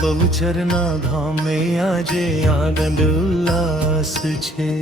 બહુચરના ધામે આજે આનંદ ઉલ્લાસ છે.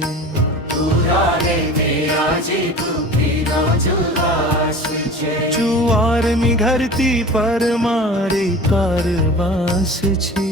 ચુવારની ધરતી પર મારી કારવાસ છે.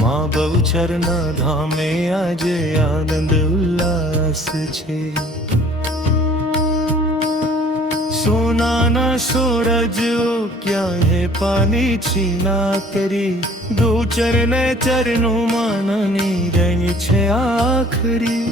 માં બહુચરના ધામે આજે આનંદ ઉલ્લાસ છે. સોનાના सूरज क्या है पानी छीना કરી દો ચરને ચરનું માનની રહી છે આખરી.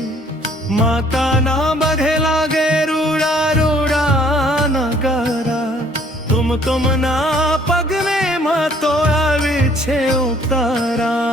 માતાના બધે લાગે રૂડા રૂડા નગારા. તુમના પગને માતો આવે છે ઉતારા.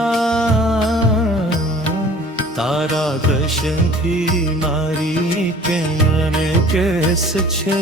તારા દર્શનથી મારી કેને કેસ છે.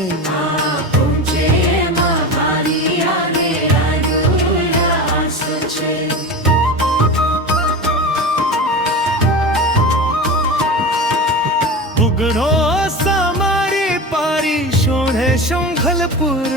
ઉગડો સમારી પારી શોધે શંખલપુર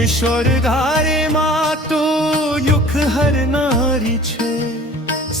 ઈશ્વર ધારે માં તું યુખ હરનારી છે.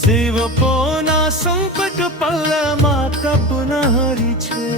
સેવકોના સંકટ પલ્લમાં તપનારી છે.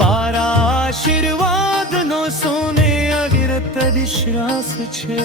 પારા આશીર્વાદનો સોને અવિરત વિશ્વાસ છે.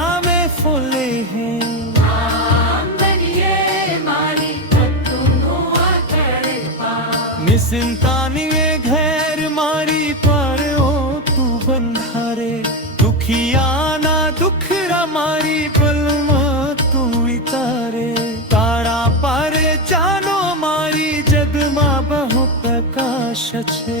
નિસંતાની ઘેર મારી પર ઓ તું બંધારે. દુખિયાના દુખરા મારી પલમાં તું વિતારે. તારા પર ચાનો મારી જગમાં બહુ પ્રકાશ છે.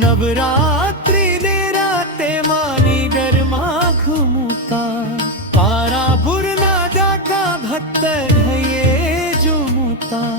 નવરાત્રી દે રાતે માની ઘરમાં ઘૂમતા. પારા ભુરના જાતા ભક્ત હૈયે ઝૂમતા.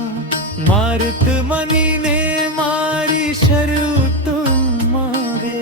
મારત મનીને મારી શરૂ તું મારે.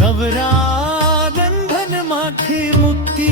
નવરા બંધન માંથી મુક્તિ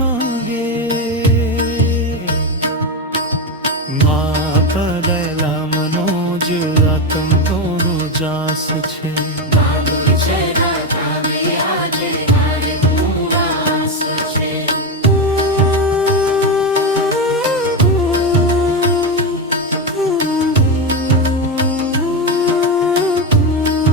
માગે. મા કદલા મનોજ આતમ તોરો જાસ છે.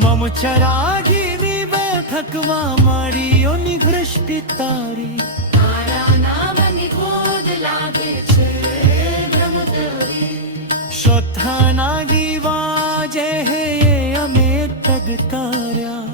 મમ ચરાગીની બેઠકમાં મારીઓની દૃષ્ટિ તારી. તારા નામની ગોદ લાગે છે શ્રદ્ધાના દીવા જે હે અમે તગતાર્યા.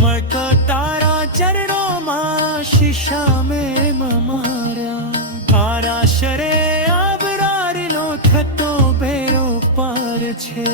મક તારા ચરણોમાં શીશા મેં માર્યા. તારા શરે આબરારનો થતો બેરો પાર છે.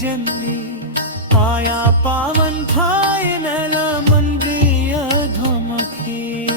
જલ્દી આયા પાવન થાય નલ મંદિર ધમકી.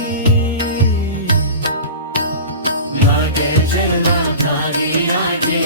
લાગે ચલના તારી આગે